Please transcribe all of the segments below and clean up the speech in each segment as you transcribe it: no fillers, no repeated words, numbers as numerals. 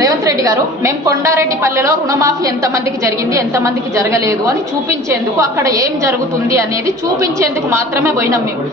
రేవంత్ రెడ్డి గారు, మేము కొండారెడ్డిపల్లెలో రుణమాఫీ ఎంతమందికి జరిగింది, ఎంతమందికి జరగలేదు అని చూపించేందుకు, అక్కడ ఏం జరుగుతుంది అనేది చూపించేందుకు మాత్రమే పోయినాం మేము.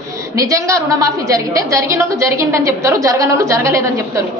నిజంగా రుణమాఫీ జరిగితే జరిగినోళ్ళు జరిగిందని చెప్తారు, జరగనోళ్ళు జరగలేదని చెప్తారు.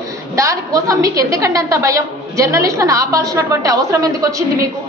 దానికోసం మీకు ఎందుకంటే అంత భయం? జర్నలిస్టులను ఆపాల్సినటువంటి అవసరం ఎందుకు వచ్చింది మీకు?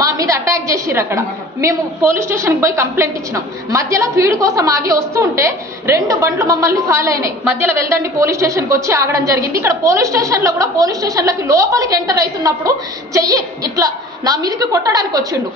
మా మీద అటాక్ చేసిర్రు. అక్కడ మేము పోలీస్ స్టేషన్కి పోయి కంప్లైంట్ ఇచ్చినాం. మధ్యలో ఫీడ్ కోసం ఆగి వస్తూ ఉంటే 2 బండ్లు మమ్మల్ని ఫాలో అయినాయి. మధ్యలో వెళ్దండి పోలీస్ స్టేషన్కి వచ్చి ఆగడం జరిగింది. ఇక్కడ పోలీస్ స్టేషన్లో కూడా పోలీస్ స్టేషన్లోకి లోపలికి ఎంటర్ అవుతున్నప్పుడు చెయ్యి ఇట్లా నా మీదకి కొట్టడానికి వచ్చిండు.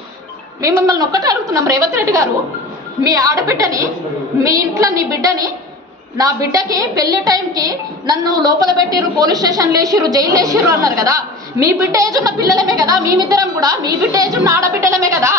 మేము మిమ్మల్ని ఒక్కటే అడుగుతున్నాం, రేవంత్ రెడ్డి గారు, మీ ఆడబిడ్డని, మీ ఇంట్లో నీ బిడ్డని, నా బిడ్డకి పెళ్లి టైంకి నన్ను లోపల పెట్టిర్రు, పోలీస్ స్టేషన్లు వేసిర్రు, జైలు వేసిర్రు అన్నారు కదా. మీ బిడ్డ ఏజ్ ఉన్న పిల్లలమే కదా, మేమిద్దరం కూడా మీ బిడ్డ ఏజ్ ఉన్న ఆడబిడ్డలమే కదా.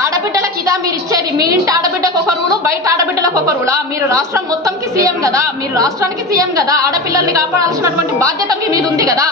ఆడబిడ్డలకు ఇదా మీరు ఇచ్చేది? మీ ఇంటి ఆడబిడ్డకు ఒక రూలు, బయట ఆడబిడ్డలకు ఒక రూలా? మీరు రాష్ట్రం మొత్తంకి సీఎం కదా, మీరు రాష్ట్రానికి సీఎం కదా. ఆడపిల్లల్ని కాపాడాల్సినటువంటి బాధ్యత మీ మీద ఉంది కదా.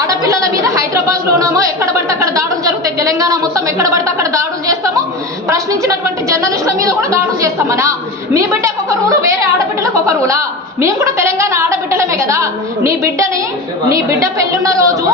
ఆడపిల్లల మీద హైదరాబాద్లోనేమో ఎక్కడ పడితే అక్కడ దాడులు జరుగుతాయి, తెలంగాణ మొత్తం ఎక్కడ పడితే అక్కడ దాడులు చేస్తాము, ప్రశ్నించినటువంటి జర్నలిస్టుల మీద కూడా దాడులు చేస్తామనా? మీ బిడ్డకు ఒక రూలు, వేరే ఆడబిడ్డలకు ఒక రూలా? మేము కూడా తెలంగాణ ఆడబిడ్డలమే కదా. నీ బిడ్డ పెళ్లి ఉన్న రోజు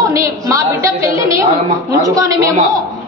మా బిడ్డ పెళ్లిని ఉంచుకొని మేము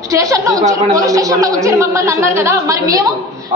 స్టేషన్లో ఉంచి, పోలీస్ స్టేషన్లో ఉంచి మమ్మల్ని అన్నారు కదా. మరి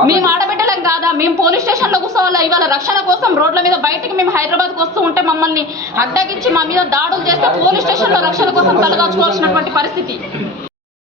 మేము ఆడబిడ్డలం కాదా? మేము పోలీస్ స్టేషన్లో కూర్చోవాలా? ఇవాళ రక్షణ కోసం రోడ్ల మీద బయటికి మేము హైదరాబాద్కి వస్తూ ఉంటే మమ్మల్ని అడ్డగించి మా మీద దాడులు చేస్తే పోలీస్ స్టేషన్లో రక్షణ కోసం తలదాచుకోవాల్సినటువంటి పరిస్థితి.